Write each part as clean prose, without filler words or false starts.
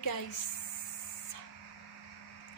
guys.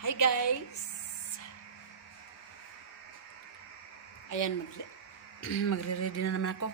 Hi guys. Ayan, magre-ready na naman ako.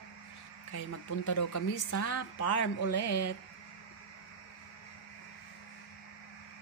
Kaya magpunta daw kami sa farm ulit.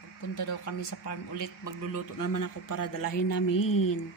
Magpunta daw kami sa farm ulit. Magluluto na naman ako para dalahin namin.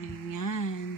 Ayan.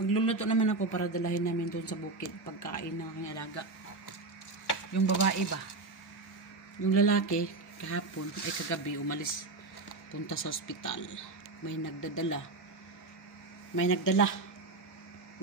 Magluluto naman ako para dalahin namin doon sa bukid. Pagkain ng aking alaga. Yung babae ba? Yung lalaki, kahapon, ay kagabi, umalis. Punta sa ospital. May nagdala.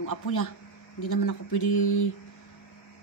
Yung apo niya. Hindi naman ako pwede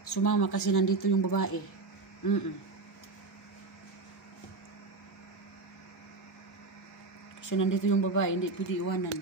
sumama kasi nandito yung babae. Kasi nandito yung babae, hindi pwede iwanan.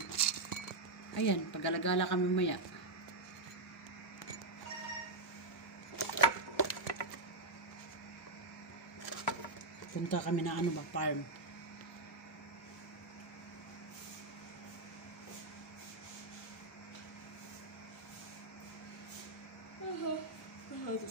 Ayan, pag-alagala kami maya. Punta kami na farm.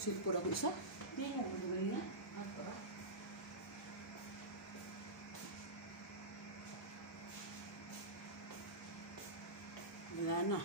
Silpura ko isa. Hindi mo gagawin na. Wala na.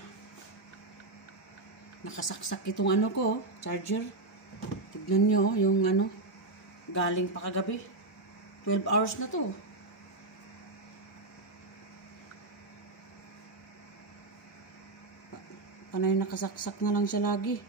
Nakasaksak itong ko, charger. Tignan nyo, yung galing pa kagabi. 12 hours na to. Panay nakasaksak na lang siya lagi.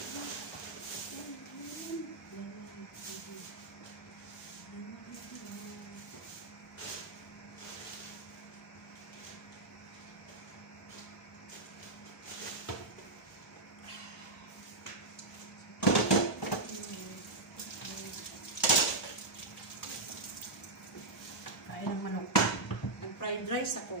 Fried rice ako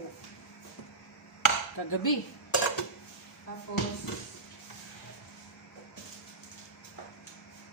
kagabi. Tapos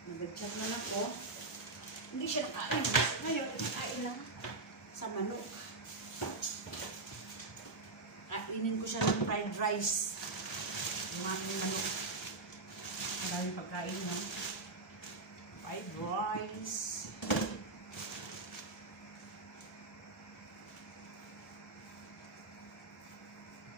nag-chat na lang ako. Hindi siya nakain. Ngayon, nakain lang sa manok. Kainin ko siya ng fried rice. Yung aking manok. Maraming pagkain na. Fried rice.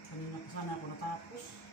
Kanina ko sana ako natapos.